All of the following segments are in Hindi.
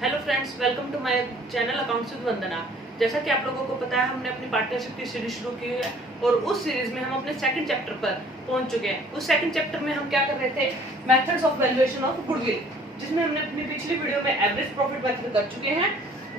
Hello friends, welcome to my channel accounts with Vandana. जैसा कि आप लोगों को पता है, हमने अपनी पार्टनरशिप की सीरीज शुरू की है और उस सीरीज में हम अपने सेकंड चैप्टर पर पहुंच चुके हैं। उस सेकंड चैप्टर में हम क्या कर रहे थे, methods of valuation of goodwill, जिसमें हमने अपनी पिछली वीडियो में एवरेज प्रॉफिट मेथड कर चुके हैं,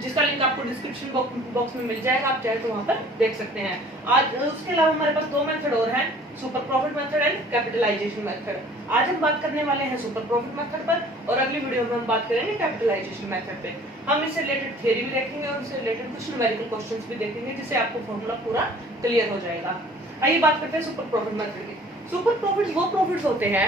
जिसका लिंक आपको डिस्क्रिप्शन बॉक्स में मिल जाएगा, आप चाहे तो वहां पर देख सकते हैं। आज उसके अलावा हमारे पास दो मेथड और हैं, super profit method and capitalization method. आज हम बात करने वाले हैं सुपर प्रॉफिट मेथड पर और अगली वीडियो में हम बात करेंगे कैपिटलाइजेशन मेथड पे। हम इससे रिलेटेड थ्योरी भी देखेंगे और इससे रिलेटेड कुछ न्यूमेरिकल क्वेश्चंस भी देखेंगे, जिससे आपको फॉर्मूला पूरा क्लियर हो जाएगा। आइए बात करते हैं सुपर प्रॉफिट मेथड की। सुपर प्रॉफिट्स वो प्रॉफिट्स होते हैं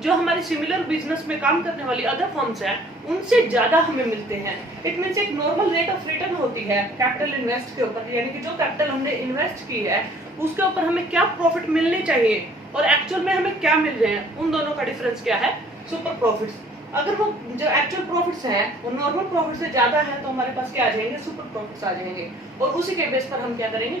जो हमारे सिमिलर बिजनेस में काम करने वाली अदर फर्म्स हैं उनसे ज्यादा हमें मिलते हैं। इट मींस एक नॉर्मल रेट ऑफ रिटर्न होती है कैपिटल इन्वेस्ट के ऊपर, यानी कि जो कैपिटल हमने इन्वेस्ट की है उसके ऊपर हमें क्या प्रॉफिट मिलने चाहिए और एक्चुअल में हमें क्या मिल रहे हैं, उन दोनों का डिफरेंस क्या है, सुपर प्रॉफिट्स। अगर वो जो एक्चुअल प्रॉफिट्स हैं वो नॉर्मल प्रॉफिट से ज्यादा है तो हमारे पास क्या आ जाएंगे, सुपर प्रॉफिट्स आ जाएंगे, और उसी के बेस पर हम क्या करेंगे,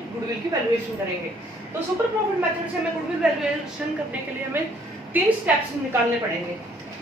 गुडविल की वैल्यूएशन करेंगे। तो सुपर प्रॉफिट मेथड से हमें गुडविल वैल्यूएशन करने के लिए हमें 3 स्टेप्स निकालने पड़ेंगे।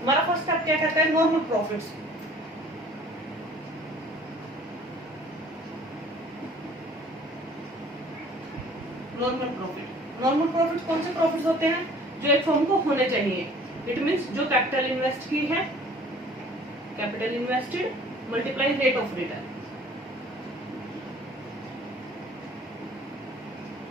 हमारा फर्स्ट स्टेप क्या कहता है, नॉर्मल प्रॉफिट्स। नॉर्मल प्रॉफिट कौन से प्रॉफिट्स होते हैं, जो एक फर्म को होने चाहिए। इट मींस जो कैपिटल इन्वेस्ट की है, capital invested multiply rate of return.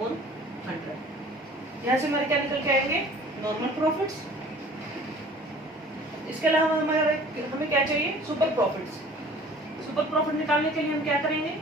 On 100। यहाँ से हमारे क्या निकल के आएंगे, नॉर्मल प्रॉफिट्स। इसके अलावा हमें क्या चाहिए, सुपर प्रॉफिट्स। सुपर प्रॉफिट निकालने के लिए हम क्या करेंगे,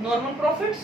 नॉर्मल प्रॉफिट्स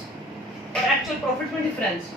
और एक्चुअल प्रॉफिट में difference.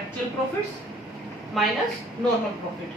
Actual profits minus normal profit.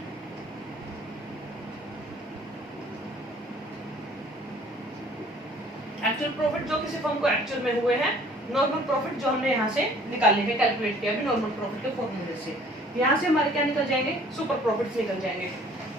Actual profit जो किसी फर्म को एक्चुअल में हुए हैं, नॉर्मल प्रॉफिट जो हमने यहाँ से निकालने के कैलकुलेट किया अभी नॉर्मल प्रॉफिट के फॉर्मूले से, यहाँ से हमारे क्या निकल जाएंगे, सुपर प्रॉफिट्स निकल जाएंगे।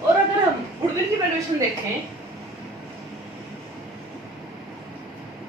और अगर हम गुडविल की वैल्यूएशन देखें,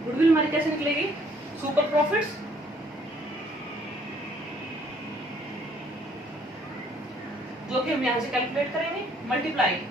गुडविल हमारी कैसे निकलेगी, सुपर प्रॉफिट्स जो कि हम यहां से कैलकुलेट करेंगे multiply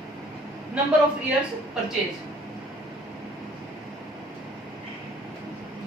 number of years purchase,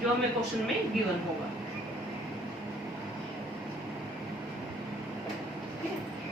जो हमें क्वेश्चन में गिवन होगा।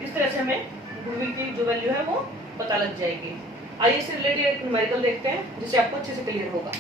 इस तरह से हमें गुडविल की जो वैल्यू है वो पता लग जाएगी। आइए इससे रिलेटेड एक न्यूमेरिकल देखते हैं जिससे आपको अच्छे से क्लियर होगा।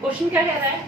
क्वेश्चन क्या कह रहा है,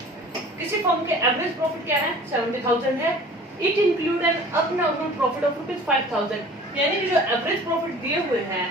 किसी फर्म के एवरेज प्रॉफिट क्या है, 70,000 है। It include an abnormal profit of ₹5,000, यानी कि जो एवरेज प्रॉफिट दिए हुए हैं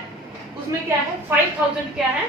उसमें क्या है, 5,000 क्या है,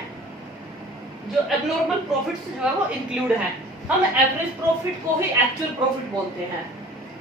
जो एबनॉर्मल प्रॉफिट्स जो है वो इंक्लूड है। हम एवरेज प्रॉफिट को ही एक्चुअल प्रॉफिट बोलते हैं।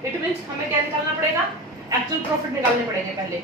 इट मींस हमें क्या निकालना पड़ेगा, एक्चुअल प्रॉफिट निकालने पड़ेंगे पहले।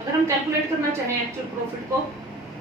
अगर हम कैलकुलेट करना चाहें एक्चुअल प्रॉफिट को,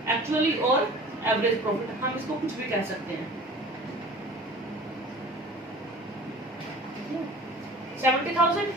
एक्चुअली और एवरेज प्रॉफिट, हम इसको कुछ भी कह सकते हैं। 70,000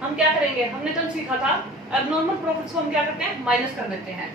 हम क्या करेंगे, हमने कल सीखा था एबनॉर्मल प्रॉफिट्स को हम क्या करते हैं, माइनस कर देते हैं।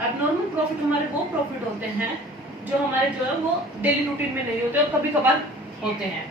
एबनॉर्मल प्रॉफिट हमारे वो प्रॉफिट होते हैं जो हमारे जो है वो डेली रूटीन में नहीं होते और कभी कभार होते हैं।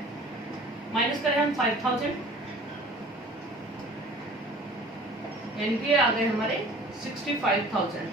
माइनस करें हम 5,000, यानी आ गए हमारे 65,000।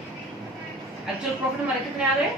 एक्चुअल प्रॉफिट हमारे कितने आ गए,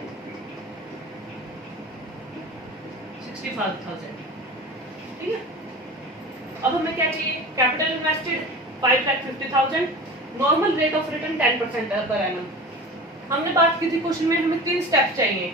65,000। ठीक है, अब हमें क्या चाहिए, capital invested 5,50,000, normal rate of return 10% per annum. हमने बात की थी क्वेश्चन में, हमें 3 स्टेप चाहिए,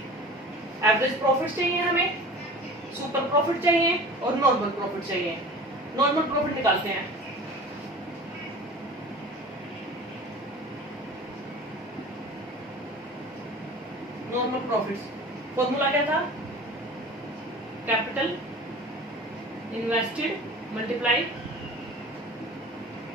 एवरेज प्रॉफिट चाहिए हमें, सुपर प्रॉफिट चाहिए और नॉर्मल प्रॉफिट चाहिए। नॉर्मल प्रॉफिट निकालते हैं। नॉर्मल प्रॉफिट्स फॉर्मूला क्या था, capital invested multiply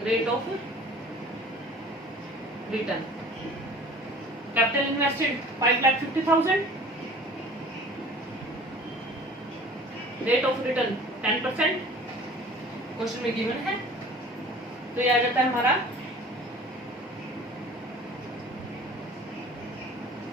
rate of return. Capital invested 5,50,000, rate of return 10% question में गिवन है। तो ये आ जाता है हमारा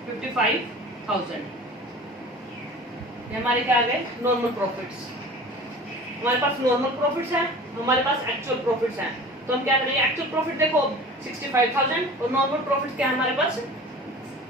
55,000। ये हमारे क्या आ गए नॉर्मल प्रॉफिट्स। हमारे पास नॉर्मल प्रॉफिट्स हैं, हमारे पास एक्चुअल प्रॉफिट्स हैं। तो हम क्या करेंगे, एक्चुअल प्रॉफिट देखो 65,000 और नॉर्मल प्रॉफिट क्या है हमारे पास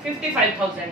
55,000।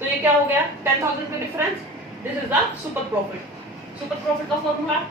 तो ये क्या हो गया 10,000 का difference. This is the super profit. Super profit का formula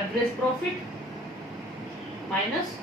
average profit minus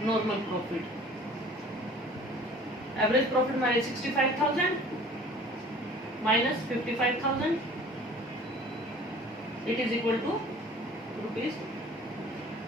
normal profit. Average profit हमारे 65,000 minus 55,000 it is equal to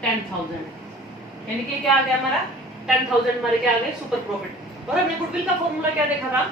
₹10,000। यानी कि क्या आ गया हमारा 10,000 हमारे क्या आ गए सुपर प्रॉफिट। और हमने गुडविल का फॉर्मूला क्या देखा था,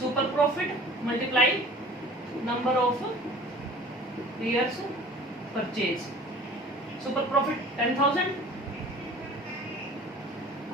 super profit multiply number of years purchase. Super profit 10,000।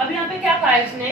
अब यहाँ पे क्या कहा है इसने,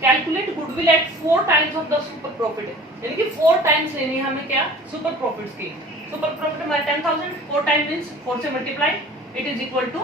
calculate goodwill at 4 times of the super profit. यानी कि 4 टाइम्स लेनी है हमें क्या सुपर प्रॉफिट्स की। सुपर प्रॉफिट हमारे 10,000, 4 टाइम्स मींस 4 से multiply it is equal to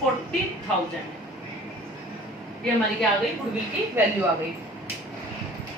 40,000। ये हमारी क्या आ गई गुडविल की वैल्यू आ गई।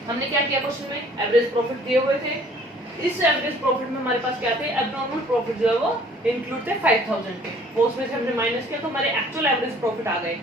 हमने क्या किया क्वेश्चन में एवरेज प्रॉफिट दिए हुए थे। इस एवरेज प्रॉफिट में हमारे पास क्या थे एबनॉर्मल प्रॉफिट जो है वो इंक्लूड थे 5,000 के, वो उसमें से हमने माइनस किया तो हमारे एक्चुअल एवरेज प्रॉफिट आ गए।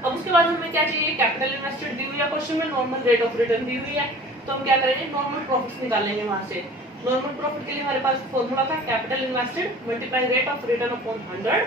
अब उसके बाद हमें क्या चाहिए, कैपिटल इन्वेस्टेड दी हुई है क्वेश्चन में, normal rate of return the हुई है। तो हम क्या करेंगे नॉर्मल प्रॉफिट्स निकालेंगे वहां से। नॉर्मल प्रॉफिट के लिए हमारे पास फॉर्मूला था capital invested multiply rate of return upon 100।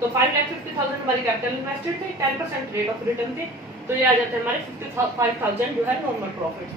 तो 5,50,000 हमारी कैपिटल इन्वेस्टेड थे, 10% रेट ऑफ रिटर्न थे, तो ये आ जाते हैं हमारे 55,000 जो है नॉर्मल प्रॉफिट।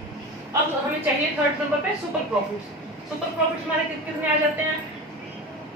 अब हमें चाहिए थर्ड नंबर पे सुपर प्रॉफिट्स। सुपर प्रॉफिट्स हमारे कितने आ जाते हैं,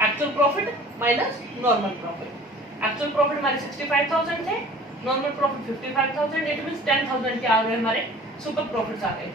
actual profit minus normal profit. Actual profit हमारे 65,000 थे, नॉर्मल प्रॉफिट 55,000, इट मींस 10,000 के आ गए हमारे सुपर प्रॉफिट्स आ गए।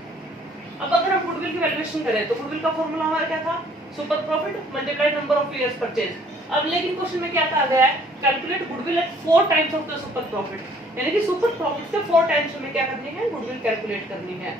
अब अगर हम गुडविल की वैल्यूएशन करें तो गुडविल का फॉर्मूला हमारा क्या था, super profit multiply number of years purchase. अब लेकिन क्वेश्चन में क्या कहा गया है, calculate goodwill at 4 times of the super profit. यानी कि सुपर प्रॉफिट से 4 टाइम्स हमें क्या करनी है गुडविल कैलकुलेट करनी है।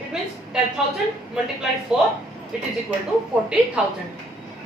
It means 10,000 multiply 4 it is equal to 40,000।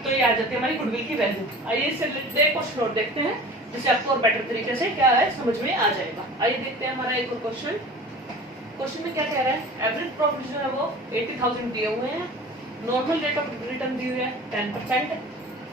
तो ये आ जाती है हमारी गुडविल की वैल्यू। आइए इससे रिलेटेड क्वेश्चन और देखते हैं जिससे आपको और बेटर तरीके से क्या है समझ में आ जाएगा। आइए देखते हैं हमारा एक और क्वेश्चन। क्वेश्चन में क्या कह रहा है, एवरेज प्रॉफिट जो है वो 80,000 दिए हुए हैं, normal rate of return the हुई है 10%।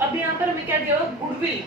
अब यहाँ पर हमें क्या दिया हुआ गुडविल,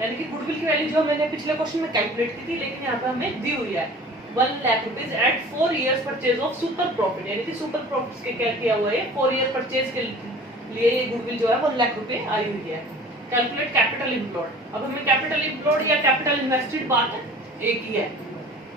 यानी कि गुडविल की वैल्यू जो मैंने पिछले क्वेश्चन में कैलकुलेट की थी लेकिन यहाँ पर हमें दी हुई है 1 lakh rupees at 4 years purchase of super profit. यानी कि सुपर प्रॉफिट के क्या किया हुआ है 4 ईयर परचेज के लिए ये गुडविल जो है 1 लाख रुपए आई हुई है। Calculate capital employed. अब हमें कैपिटल इम्प्लॉयड या कैपिटल इन्वेस्टेड बात एक ही है,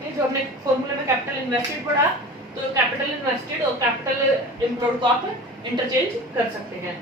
जो हमने फॉर्मूले में कैपिटल इन्वेस्टेड पढ़ा तो कैपिटल इन्वेस्टेड और कैपिटल इम्प्लॉयड को आप इंटरचेंज कर सकते हैं।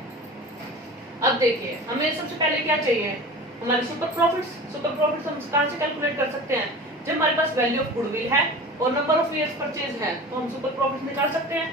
अब देखिए हमें सबसे पहले क्या चाहिए, हमारे सुपर प्रॉफिट्स। सुपर प्रॉफिट्स हम कहां से कैलकुलेट कर सकते हैं, जब हमारे पास वैल्यू ऑफ गुडविल है और नंबर ऑफ इयर्स परचेज है तो हम सुपर प्रॉफिट्स निकाल सकते हैं।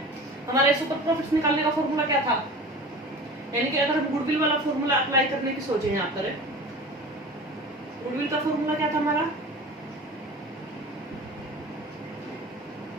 हमारे सुपर प्रॉफिट्स निकालने का फॉर्मूला क्या था, यानी कि अगर हम गुडविल वाला फॉर्मूला अप्लाई करने की सोचे यहाँ पर, गुडविल का फॉर्मूला क्या था हमारा,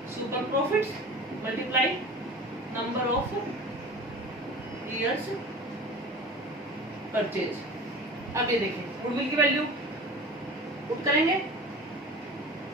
super profits multiply number of years purchase. अब ये देखिए गुडविल की वैल्यू पुट करेंगे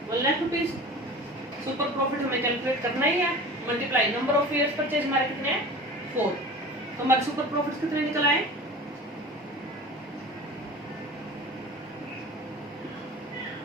1 लाख रुपीज, सुपर प्रॉफिट हमें कैलकुलेट करना ही है, multiply number of years purchase हमारे कितने हैं 4। तो हमारे सुपर प्रॉफिट कितने निकल आए,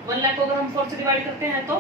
1 लाख को अगर हम 4 से डिवाइड करते हैं तो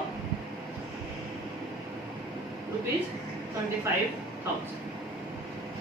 ₹25,000।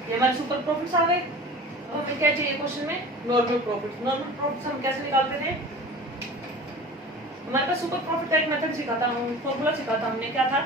ये हमारे सुपर प्रॉफिट्स आ गए। अब हमें क्या चाहिए क्वेश्चन में, नॉर्मल प्रॉफिट। नॉर्मल प्रॉफिट हम कैसे निकालते थे, हमारे पास सुपर प्रॉफिट का एक मेथड सीखा था, फॉर्मूला सीखा था हमने, क्या था,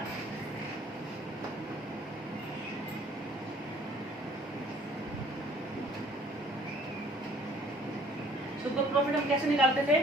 सुपर प्रॉफिट हम कैसे निकालते थे,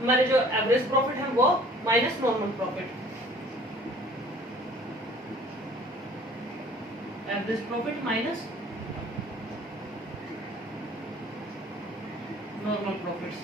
हमारे जो एवरेज प्रॉफिट है वो minus normal profit, average profit minus normal profits.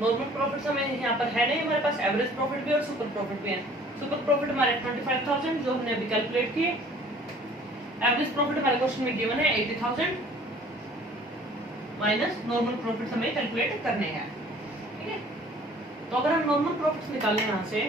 Normal profits हमें यहाँ पर है नहीं हमारे पास, एवरेज प्रॉफिट भी और सुपर प्रॉफिट भी है। सुपर प्रॉफिट हमारे 25,000 जो हमने अभी कैलकुलेट किए। एवरेज प्रॉफिट हमारे क्वेश्चन में गिवन है 80,000 माइनस नॉर्मल प्रॉफिट हमें कैलकुलेट करने हैं। ठीक है, तो अगर हम नॉर्मल प्रॉफिट्स निकालें यहाँ से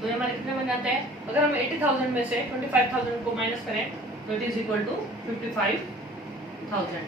तो ये हमारे कितने बन जाते हैं? अगर हम 80,000 में से 25,000 को माइनस करें तो इट इज इक्वल टू 55,000,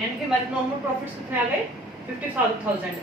यानी कि हमारे नॉर्मल प्रॉफिट्स कितने आ गए? 55,000।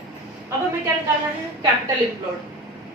अब हमें क्या निकालना है? Capital employed.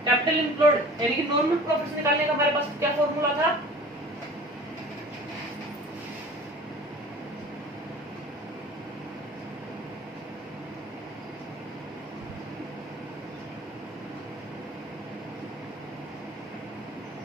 कैपिटल एम्प्लॉयड यानी कि नॉर्मल प्रॉफिट्स निकालने का हमारे पास क्या फॉर्मूला था?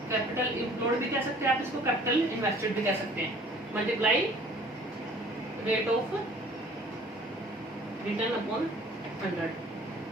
कैपिटल एम्प्लॉयड भी कह सकते हैं आप इसको, कैपिटल इन्वेस्टेड भी कह सकते हैं। Multiply rate of return upon 100।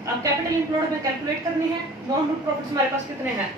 अब कैपिटल एम्प्लॉयड में कैलकुलेट करनी है। नॉर्मल प्रॉफिट्स हमारे पास कितने हैं?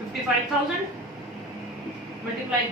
55,000 multiply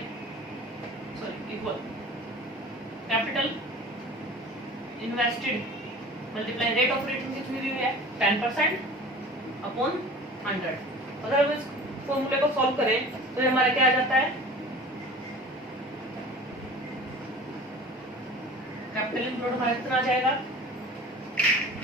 equal capital invested multiply rate of return कितनी दी हुई है? 10% अपॉन 100। अगर हम इस फॉर्मूले को सॉल्व करें तो ये हमारा क्या आ जाता है? कैपिटल एम्प्लॉयड हमारा कितना आ जाएगा?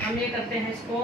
हम ये करते हैं इसको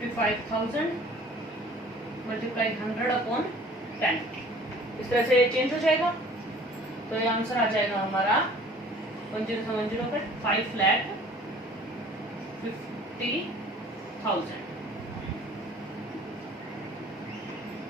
55,000 मल्टीप्लाई 100 अपॉन 10, इस तरह से चेंज हो जाएगा। तो ये आंसर आ जाएगा हमारा 1070 पर 5,50,000।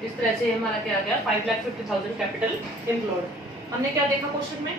इस तरह से हमारा क्या आ गया? 5,50,000 कैपिटल एम्प्लॉयड। हमने क्या देखा क्वेश्चन में?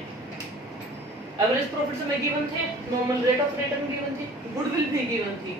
एवरेज प्रॉफिट्स हमें गिवन थे, normal rate of return given थी, गुडविल भी गिवन थी,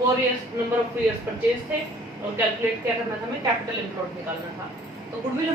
4 years number of years purchase थे और कैलकुलेट क्या करना था? हमें कैपिटल एम्प्लॉयड निकालना था। तो गुडविल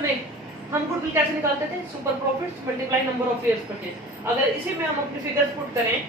हम गुडविल कैसे निकालते थे? Super profits multiply number of years purchase. अगर इसी में हम अपनी फिगर्स पुट करें,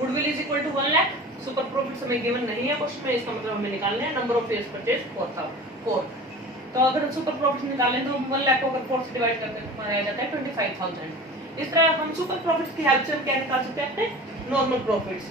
goodwill is equal to 1 lakh, super profits हमें गिवन नहीं है क्वेश्चन में, इसका मतलब हमें निकालना है नंबर ऑफ इयर्स परचेज 4। तो अगर हम सुपर प्रॉफिट निकालें तो 1 लाख को अगर 4 से डिवाइड करते हैं तो हमारा आ जाता है 25,000। इस तरह हम सुपर प्रॉफिट्स की हेल्प से हम क्या निकाल सकते हैं? अपने नॉर्मल प्रॉफिट्स।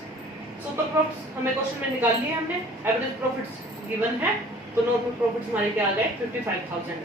सुपर प्रॉफिट्स हमें क्वेश्चन में निकाल लिए हमने, एवरेज प्रॉफिट्स गिवन है, तो नॉर्मल प्रॉफिट्स हमारे क्या आ गए? 55,000।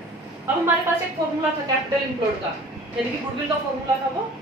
अब हमारे पास एक फॉर्मूला था कैपिटल एम्प्लॉयड का, यानी कि गुडविल का फॉर्मूला था वो,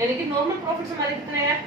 यानी कि नॉर्मल प्रॉफिट्स हमारे कितने हैं?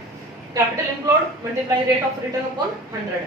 Capital employed multiply rate of return upon 100।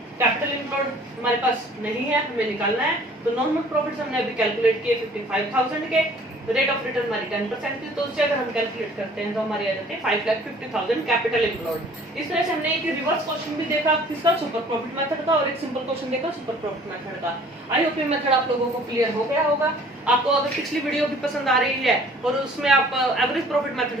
Capital employed हमारे पास नहीं है, हमें निकालना है। तो नॉर्मल प्रॉफिट्स हमने अभी कैलकुलेट किए 55,000 के, रेट ऑफ रिटर्न हमारी 10% थी, तो उससे अगर हम कैलकुलेट करते हैं तो हमारी आ जाती है 5,50,000 कैपिटल एम्प्लॉयड। इस तरह से हमने एक रिवर्स क्वेश्चन भी देखा किसका? सुपर प्रॉफिट मेथड का, और एक सिंपल क्वेश्चन देखा सुपर प्रॉफिट मेथड का। आई होप ये मेथड आप लोगों को क्लियर हो गया होगा। आपको अगर पिछली वीडियो भी पसंद आ रही है और उसमें आप एवरेज प्रॉफिट मेथड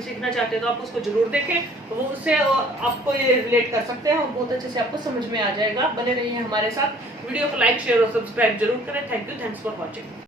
सीखना चाहते हैं तो आप उसको जरूर देखें, वो उससे आपको ये रिलेट कर सकते हैं और बहुत अच्छे से आपको समझ में आ जाएगा। बने रहिए हमारे साथ, वीडियो को लाइक शेयर और सब्सक्राइब जरूर करें। Thank you, thanks for watching.